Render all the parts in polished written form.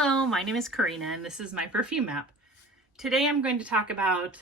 Hello, my name is Karina and this is my perfume map. Today I'm going to talk about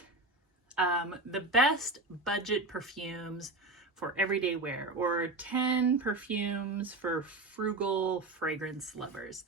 the best budget perfumes for everyday wear, or 10 perfumes for frugal fragrance lovers.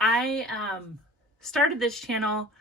I started this channel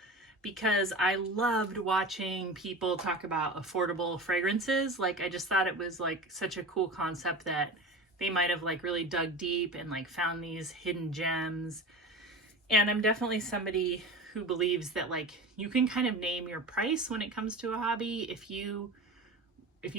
because I loved watching people talk about affordable fragrances. Like, I just thought it was like such a cool concept that they might have like really dug deep and like found these hidden gems. And I'm definitely somebody who believes that like you can kind of name your price when it comes to a hobby. If you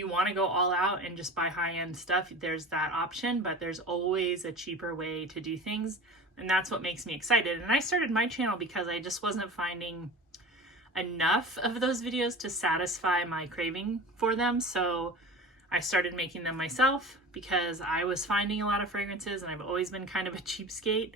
want to go all out and just buy high-end stuff, there's that option, but there's always a cheaper way to do things. And that's what makes me excited. And I started my channel because I just wasn't finding enough of those videos to satisfy my craving for them. So I started making them myself because I was finding a lot of fragrances and I've always been kind of a cheapskate.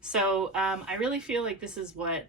So I really feel like this is what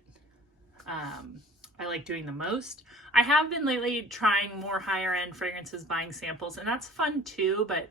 I like doing the most. I have been lately trying more higher end fragrances, buying samples, and that's fun too, but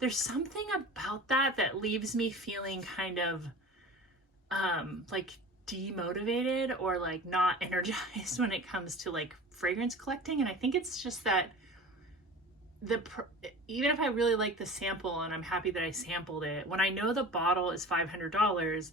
there's something about that that leaves me feeling kind of like demotivated or like not energized when it comes to like fragrance collecting. And I think it's just that even if I really like the sample and I'm happy that I sampled it, when I know the bottle is $500,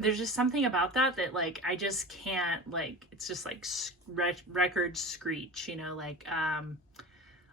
there's just something about that like I just can't, like, it's just like record screech, you know, like I'm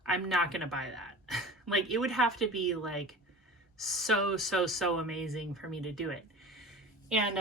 not gonna buy that. Like, it would have to be like so amazing for me to do it. And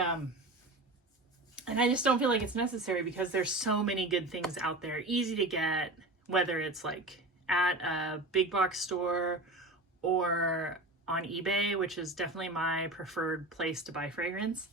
I just don't feel like it's necessary because there's so many good things out there, easy to get, whether it's like at a big box store or on eBay, which is definitely my preferred place to buy fragrance.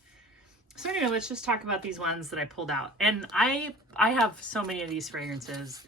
So anyway, let's just talk about these ones that I pulled out. And I have so many of these fragrances,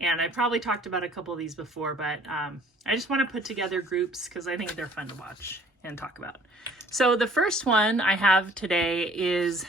and I probably talked about a couple of these before, but I just want to put together groups because I think they're fun to watch and talk about. So the first one I have today is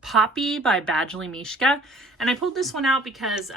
Poppy by Badgley Mischka. And I pulled this one out because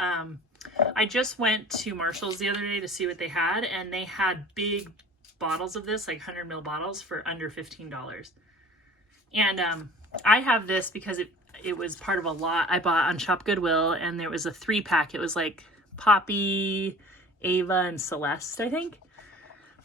I just went to Marshall's the other day to see what they had, and they had big bottles of this, like 100 ml bottles, for under $15. And I have this because it was part of a lot I bought on Shop Goodwill, and there was a 3-pack. It was like Poppy, Ava, and Celeste, I think.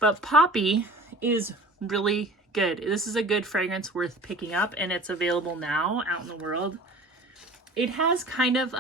But Poppy is really good. This is a good fragrance worth picking up, and it's available now out in the world. It has kind of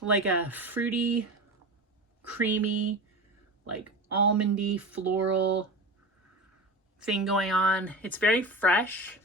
like a fruity, creamy, like almondy, floral thing going on. It's very fresh.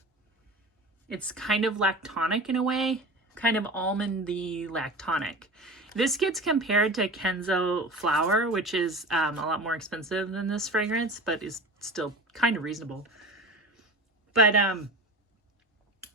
It's kind of lactonic in a way, kind of almondy lactonic. This gets compared to Kenzo Flower, which is a lot more expensive than this fragrance, but is still kind of reasonable. But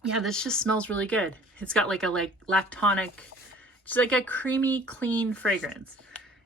yeah, this just smells really good. It's got like a lactonic, just like a creamy, clean fragrance.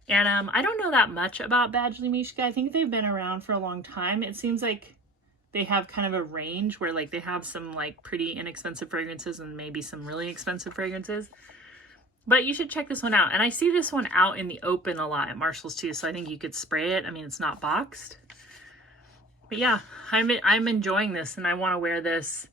And I don't know that much about Badgley Mischka. I think they've been around for a long time. It seems like they have kind of a range where like they have some like pretty inexpensive fragrances and maybe some really expensive fragrances. But you should check this one out. And I see this one out in the open a lot at Marshall's too, so I think you could spray it. I mean, it's not boxed. But yeah, I'm enjoying this, and I want to wear this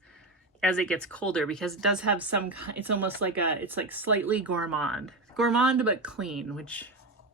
as it gets colder because it does have some, it's almost like it's like slightly gourmand but clean, which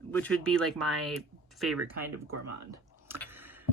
would be like my favorite kind of gourmand.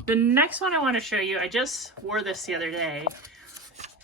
The next one I want to show you, I just wore this the other day,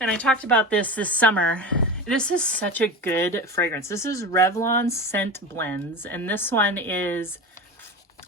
and I talked about this summer. This is such a good fragrance. This is Revlon Scentblendz, and this one is,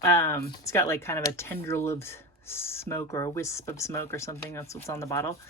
it's got like kind of a tendril of smoke or a wisp of smoke or something. That's what's on the bottle.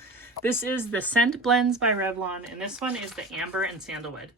This is the Scentblendz by Revlon, and this one is the amber and sandalwood.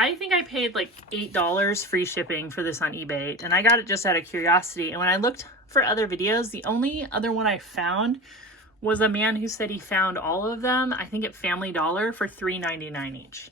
I think I paid like $8 free shipping for this on eBay, and I got it just out of curiosity. And when I looked for other videos, the only other one I found was a man who said he found all of them, I think at Family Dollar, for $3.99 each.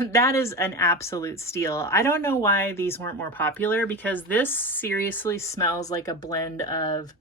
That is an absolute steal. I don't know why these weren't more popular, because this seriously smells like a blend of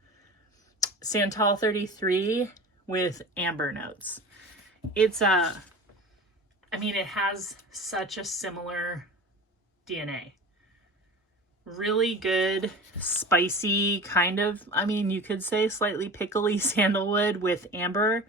Santal 33 with amber notes. It's I mean, it has such a similar DNA. really good, spicy, kind of, I mean, you could say slightly pickly sandalwood with amber.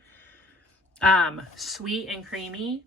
Sweet and creamy.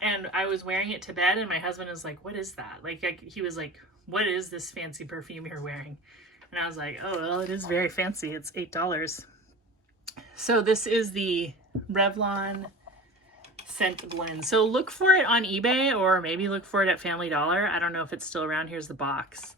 And I was wearing it to bed, and my husband was like, what is that? Like he was like, what is this fancy perfume you're wearing? And I was like, oh, well, it is very fancy. It's $8. So this is the Revlon Scentblendz. So look for it on eBay, or maybe look for it at Family Dollar. I don't know if it's still around. Here's the box.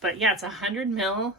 But yeah, it's 100 ml.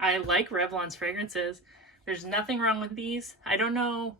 I like Revlon's fragrances. There's nothing wrong with these. I don't know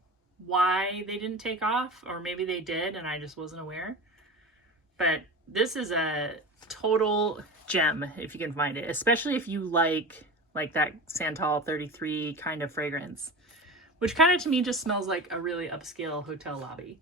why they didn't take off, or maybe they did and I just wasn't aware. But this is a total gem if you can find it, especially if you like that Santal 33 kind of fragrance, which kind of to me just smells like a really upscale hotel lobby.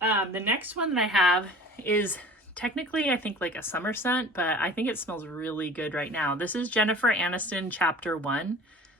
The next one that I have is technically, I think, like a summer scent, but I think it smells really good right now. This is Jennifer Aniston Chapter 1.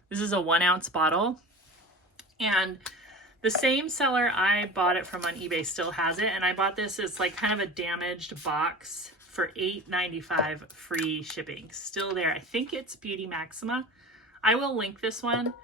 This is a 1 ounce bottle. And the same seller I bought it from on eBay still has it. And I bought this as like kind of a damaged box for $8.95 free shipping. Still there. I think it's Beauty Maxima. I will link this one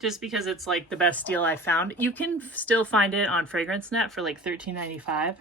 just because it's like the best deal I found. You can still find it on FragranceNet for like $13.95.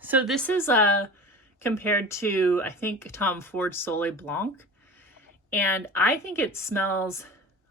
So this is compared to, I think, Tom Ford Soleil Blanc. And I think it smells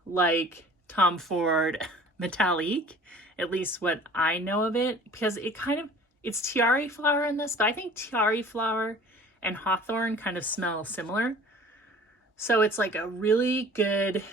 like Tom Ford Metallique, at least what I know of it, because it's tiare flower in this, but I think tiare flower and hawthorn kind of smell similar. So it's like a really good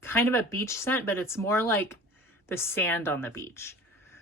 kind of a beach scent, but it's more like the sand on the beach.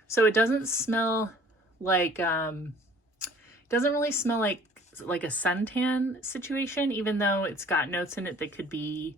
So it doesn't smell like, doesn't really smell like a suntan situation, even though it's got notes in it that could be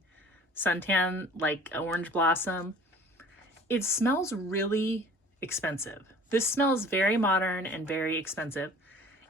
suntan, like orange blossom. It smells really expensive. This smells very modern and very expensive.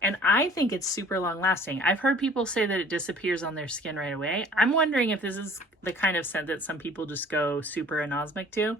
And I think it's super long lasting. I've heard people say that it disappears on their skin right away. I'm wondering if this is the kind of scent that some people just go super anosmic to,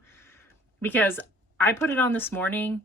because I put it on this morning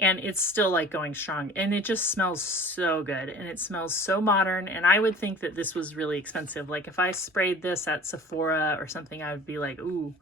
and it's still like going strong, and it just smells so good and it smells so modern. And I would think that this was really expensive. Like if I sprayed this at Sephora or something, I would be like, ooh,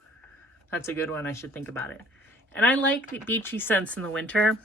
that's a good one. I should think about it. And I like the beachy scents in the winter.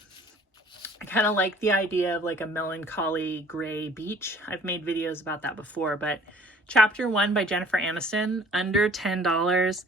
I kind of like the idea of like a melancholy gray beach. I've made videos about that before, but Chapter 1 by Jennifer Aniston, under $10.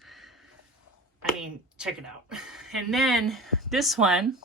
I mean, check it out. And then this one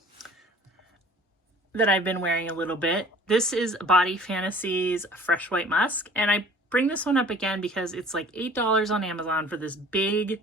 that I've been wearing a little bit, this is Body Fantasies Fresh White Musk. And I bring this one up again because it's like $8 on Amazon for this big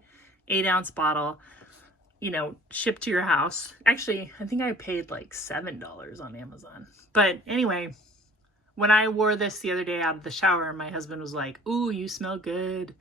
8 ounce bottle, you know, shipped to your house. Actually, I think I paid like $7 on Amazon. But anyway, when I wore this the other day out of the shower, my husband was like, ooh, you smell good.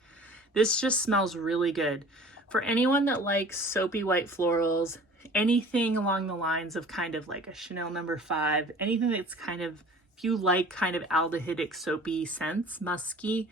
This just smells really good. For anyone that likes soapy white florals, anything along the lines of kind of like a Chanel No. 5, anything that's kind of, if you like kind of aldehydic soapy scents, musky,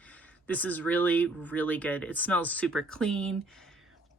this is really, really good. It smells super clean.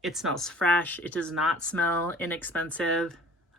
It smells fresh. It does not smell inexpensive.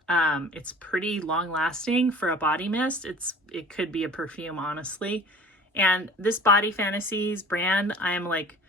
It's pretty long lasting for a body mist. It could be a perfume, honestly. And this Body Fantasies brand, I am like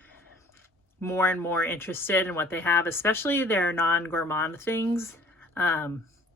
more and more interested in what they have, especially their non-gourmand things.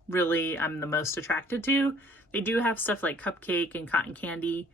Really, I'm the most attracted to. They do have stuff like cupcake and cotton candy.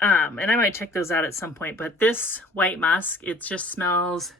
And I might check those out at some point, but this white musk, it just smells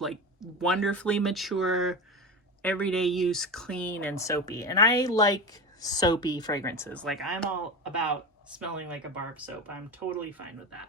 like wonderfully mature, everyday use, clean and soapy. And I like soapy fragrances. Like I'm all about smelling like a bar of soap. I'm totally fine with that.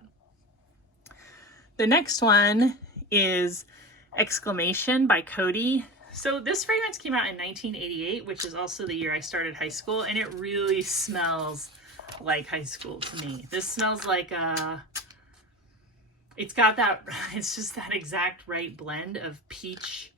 The next one is Exclamation by Coty. So this fragrance came out in 1988, which is also the year I started high school, and it really smells like high school to me. This smells like it's got that, it's just that exact right blend of peach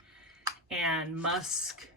and musk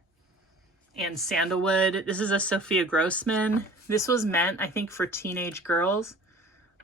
and sandalwood. This is a Sophia Grossman. This was meant, I think, for teenage girls.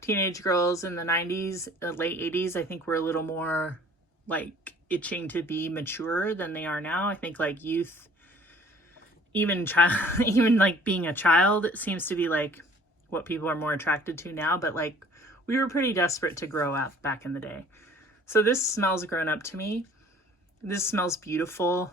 Teenage girls in the 90s, late 80s, I think were a little more like itching to be mature than they are now. I think like youth, even like being a child, it seems to be like what people are more attracted to now, but like we were pretty desperate to grow up back in the day. So this smells grown up to me. This smells beautiful.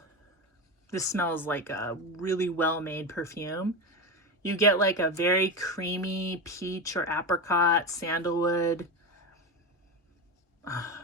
This smells like a really well-made perfume. You get like a very creamy peach or apricot, sandalwood,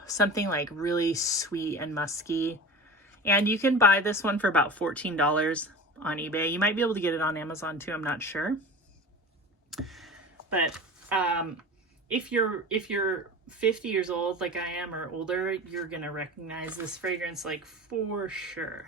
something like really sweet and musky. And you can buy this one for about $14 on eBay. You might be able to get it on Amazon too, I'm not sure. But if you're 50 years old like I am or older, you're gonna recognize this fragrance like for sure.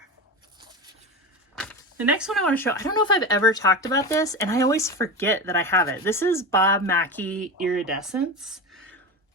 The next one I want to show, I don't know if I've ever talked about this, and I always forget that I have it. This is Mackie Iridescent.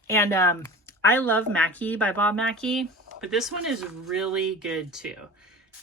And I love Mackie by Bob Mackie, but this one is really good too.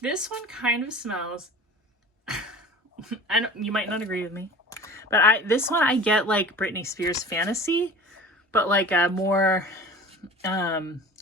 This one kind of smells, you might not agree with me, but this one I get like Britney Spears Fantasy, but like a more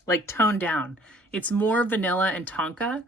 like toned down. It's more vanilla and tonka.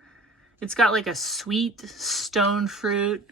It's got like a sweet stone fruit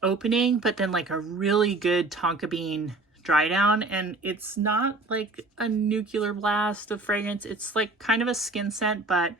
opening, but then like a really good tonka bean dry down. And it's not like a nuclear blast of fragrance. It's like kind of a skin scent, but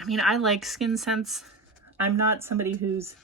I mean, I like skin scents. I'm not somebody who's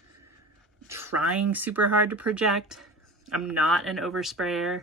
trying super hard to project. I'm not an oversprayer.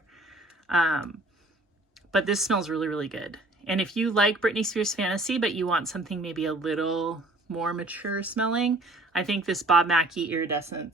But this smells really, really good. And if you like Britney Spears Fantasy, but you want something maybe a little more mature smelling, I think this Bob Mackie Iridescent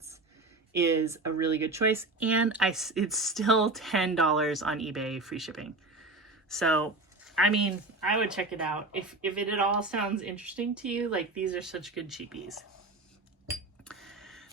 is a really good choice. And it's still $10 on eBay, free shipping. So, I mean, I would check it out. If it at all sounds interesting to you, like these are such good cheapies.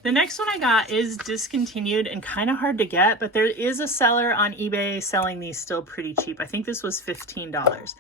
The next one I got is discontinued and kind of hard to get, but there is a seller on eBay selling these still pretty cheap. I think this was $15.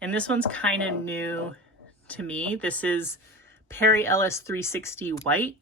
And this one's kind of new to me. This is Perry Ellis 360 White.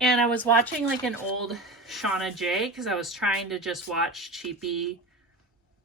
And I was watching like an old Shauna J because I was trying to just watch cheapy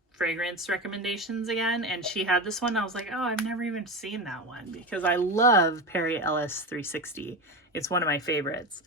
fragrance recommendations again. And she had this one. I was like, oh, I've never even seen that one because I love Perry Ellis 360. It's one of my favorites.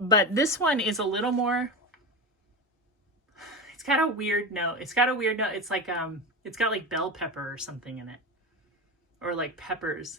But this one is a little more, it's got a weird note. It's like, it's got like bell pepper or something in it. Or like peppers.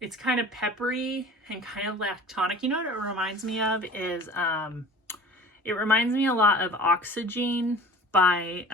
It's kind of peppery and kind of lactonic. You know what it reminds me of is, it reminds me a lot of Oxygen by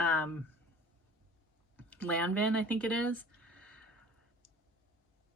Lanvin, I think it is.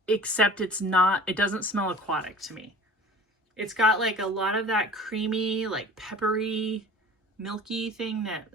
Except it doesn't smell aquatic to me. It's got like a lot of that creamy, like peppery, milky thing that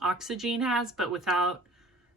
Oxygen has, but without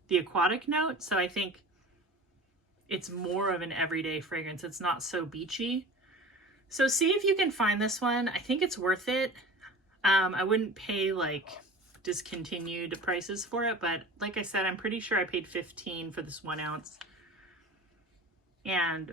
the aquatic note. So I think it's more of an everyday fragrance. It's not so beachy. So see if you can find this one. I think it's worth it. I wouldn't pay like discontinued prices for it, but like I said, I'm pretty sure I paid $15 for this 1 ounce. And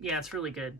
yeah, it's really good.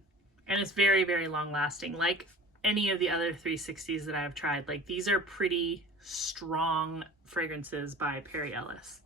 And it's very, very long lasting. Like any of the other 360s that I've tried. Like these are pretty strong fragrances by Perry Ellis.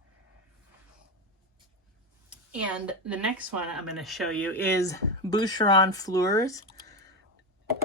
And the next one I'm going to show you is Boucheron Fleurs.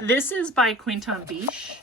This is by Quinton Biche.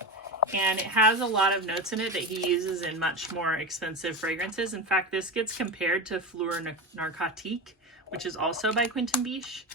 And it has a lot of notes in it that he uses in much more expensive fragrances. In fact, this gets compared to Fleur Narcotique, which is also by Quinton Biche,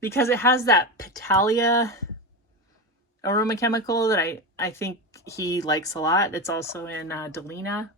because it has that Petalia aroma chemical that I think he likes a lot. It's also in Delina.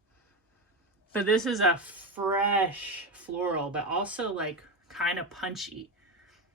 But this is a fresh floral, but also like kind of punchy.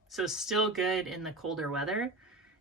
So still good in the colder weather.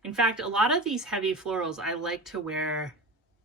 In fact, a lot of these heavy florals I like to wear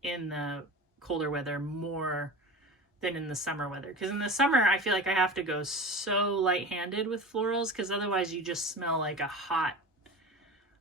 in the colder weather more than in the summer weather. Because in the summer, I feel like I have to go so light-handed with florals because otherwise you just smell like a hot,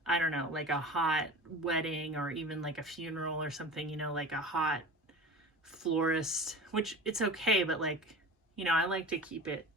I don't know, like a hot wedding or even like a funeral or something, you know, like a hot florist, which it's okay, but like, you know, I like to keep it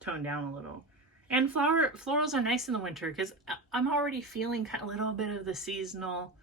toned down a little. And florals are nice in the winter because I'm already feeling a little bit of the seasonal.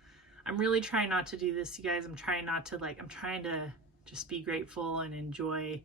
I'm really trying not to do this, you guys. I'm trying to just be grateful and enjoy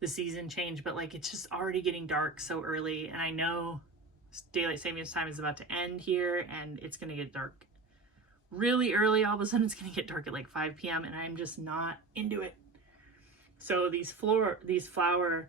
the season change. But like, it's just already getting dark so early. And I know daylight savings time is about to end here and it's going to get dark really early, all of a sudden it's going to get dark at like 5 p.m. and I'm just not into it. So these flower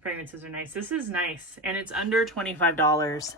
fragrances are nice. This is nice, and it's under $25.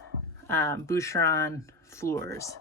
Boucheron Fleurs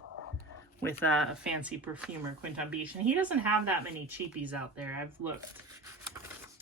with a fancy perfumer, Quinton Beach, and he doesn't have that many cheapies out there. I've looked.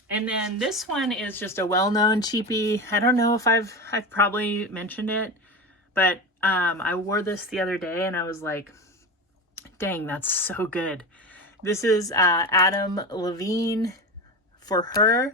And then this one is just a well-known cheapie. I don't know if I've probably mentioned it, but I wore this the other day and I was like, dang, that's so good. This is Adam Levine for her.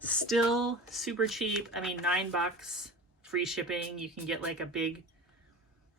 Still super cheap. I mean, $9, free shipping. You can get like a big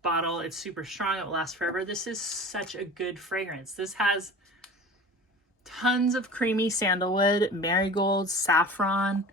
bottle. It's super strong. It will last forever. This is such a good fragrance. This has tons of creamy sandalwood, marigold, saffron.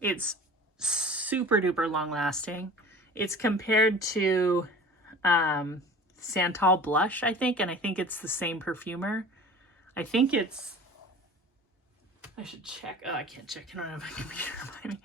It's super duper long lasting. It's compared to Santal Blush, I think, and I think it's the same perfumer. I think it's, I should check. Oh, I can't check. I don't have my computer behind me.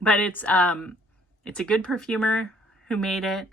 But it's a good perfumer who made it.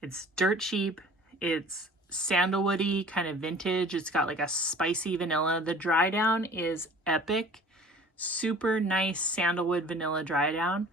It's dirt cheap. It's sandalwoody, kind of vintage. It's got like a spicy vanilla. The dry down is epic. Super nice sandalwood vanilla dry down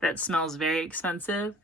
that smells very expensive.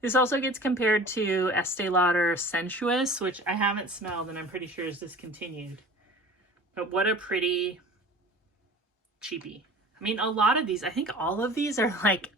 This also gets compared to Estee Lauder Sensuous, which I haven't smelled and I'm pretty sure is discontinued. But what a pretty cheapie. I mean, a lot of these, I think all of these are like,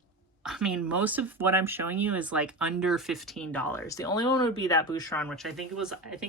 I mean, most of what I'm showing you is like under $15. The only one would be that Boucheron, which I think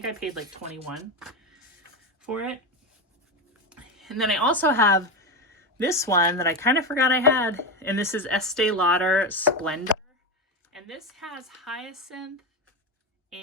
I paid like $21 for it. And then I also have this one that I kind of forgot I had, and this is Estee Lauder Splendor. And this has hyacinth and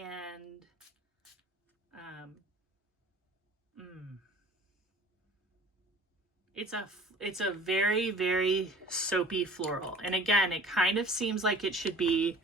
it's a very, very soapy floral. And again, it kind of seems like it should be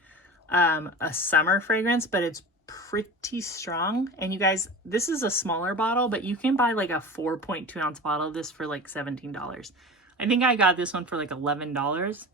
a summer fragrance, but it's pretty strong. And you guys, this is a smaller bottle, but you can buy like a 4.2 ounce bottle of this for like $17. I think I got this one for like $11.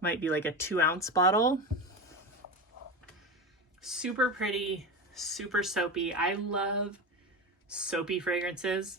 Might be like a 2 ounce bottle. Super pretty, super soapy. I love soapy fragrances.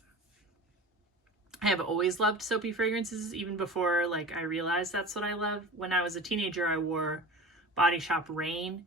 I have always loved soapy fragrances, even before like I realized that's what I love. When I was a teenager, I wore Body Shop Rain,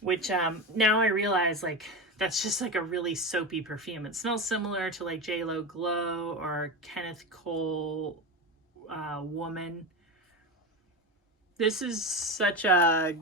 which now I realize like that's just like a really soapy perfume. It smells similar to like JLo Glow or Kenneth Cole Woman. This is such a,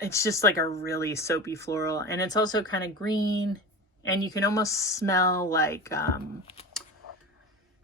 it's just like a really soapy floral, and it's also kind of green, and you can almost smell like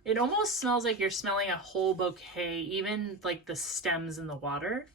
it almost smells like you're smelling a whole bouquet, even like the stems in the water.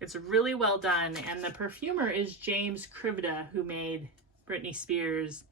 It's really well done. And the perfumer is James Krivda, who made Britney Spears'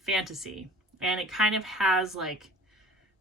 Fantasy. And it kind of has like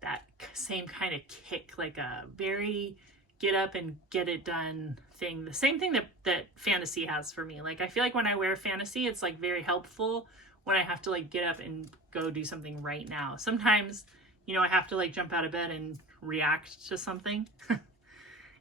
that same kind of kick, like a very get up and get it done thing. The same thing that Fantasy has for me. Like, I feel like when I wear Fantasy, it's like very helpful when I have to like get up and go do something right now. Sometimes, you know, I have to like jump out of bed and react to something.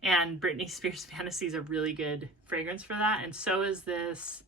And Britney Spears Fantasy is a really good fragrance for that. And so is this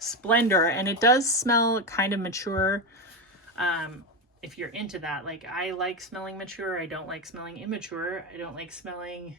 Splendor. And it does smell kind of mature. If you're into that, like I like smelling mature. I don't like smelling immature. I don't like smelling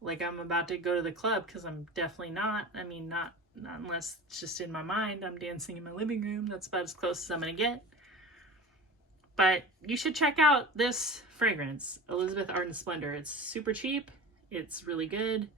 like I'm about to go to the club, because I'm definitely not. I mean, not unless it's just in my mind. I'm dancing in my living room. That's about as close as I'm going to get. But you should check out this fragrance, Elizabeth Arden Splendor. It's super cheap. It's really good.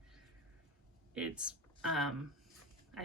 It's, I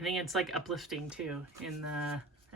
think it's like uplifting too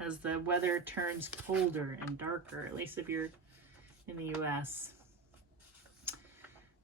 as the weather turns colder and darker, at least if you're in the US.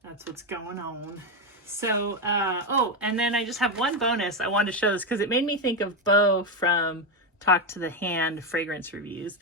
That's what's going on. So, oh, and then I just have one bonus. I wanted to show this because it made me think of Bo from Talk to the Hand fragrance reviews.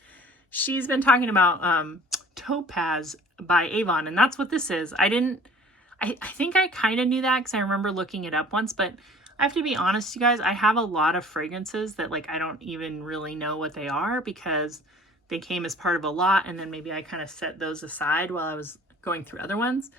She's been talking about Topaz by Avon, and that's what this is. I think I kind of knew that because I remember looking it up once, but I have to be honest, you guys, I have a lot of fragrances that like I don't even really know what they are because they came as part of a lot, and then maybe I kind of set those aside while I was going through other ones.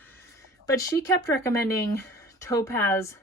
But she kept recommending Topaz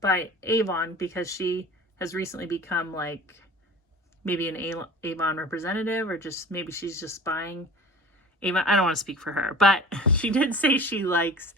by Avon because she has recently become like maybe an Avon representative, or just maybe she's just buying Avon. I don't want to speak for her, but she did say she likes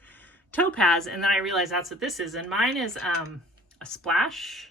Topaz, and then I realized that's what this is. And mine is a splash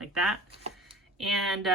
like that. And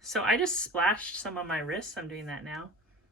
so I just splashed some on my wrists. I'm doing that now.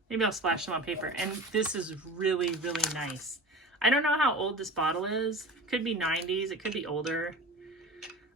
Maybe I'll splash some on paper. And this is really, really nice. I don't know how old this bottle is. It could be 90s. It could be older.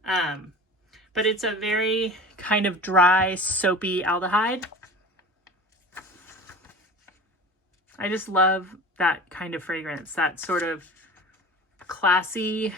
But it's a very kind of dry, soapy aldehyde. I just love that kind of fragrance. That sort of classy,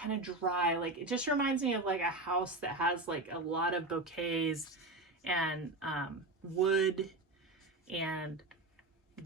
kind of dry. Like, it just reminds me of like a house that has like a lot of bouquets and wood and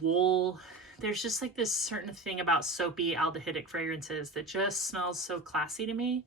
wool. There's just like this certain thing about soapy aldehydic fragrances that just smells so classy to me.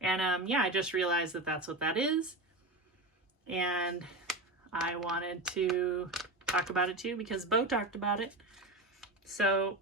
And yeah, I just realized that that's what that is. And I wanted to talk about it too because Bo talked about it. So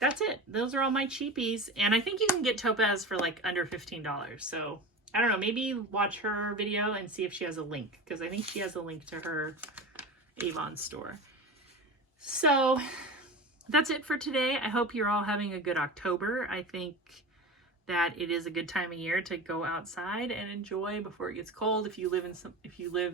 that's it. Those are all my cheapies. And I think you can get Topaz for like under $15. So I don't know, maybe watch her video and see if she has a link, because I think she has a link to her Avon store. So that's it for today. I hope you're all having a good October. I think that it is a good time of year to go outside and enjoy before it gets cold. If you live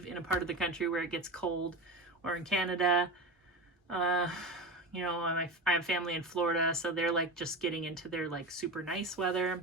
in a part of the country where it gets cold, or in Canada, you know, I have family in Florida, so they're like just getting into their like super nice weather,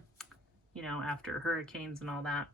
you know, after hurricanes and all that.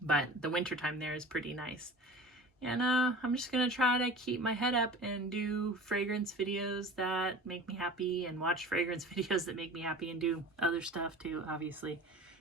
But the wintertime there is pretty nice. And I'm just going to try to keep my head up and do fragrance videos that make me happy, and watch fragrance videos that make me happy, and do other stuff too, obviously.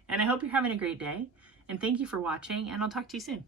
And I hope you're having a great day. And thank you for watching, and I'll talk to you soon.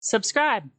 Subscribe.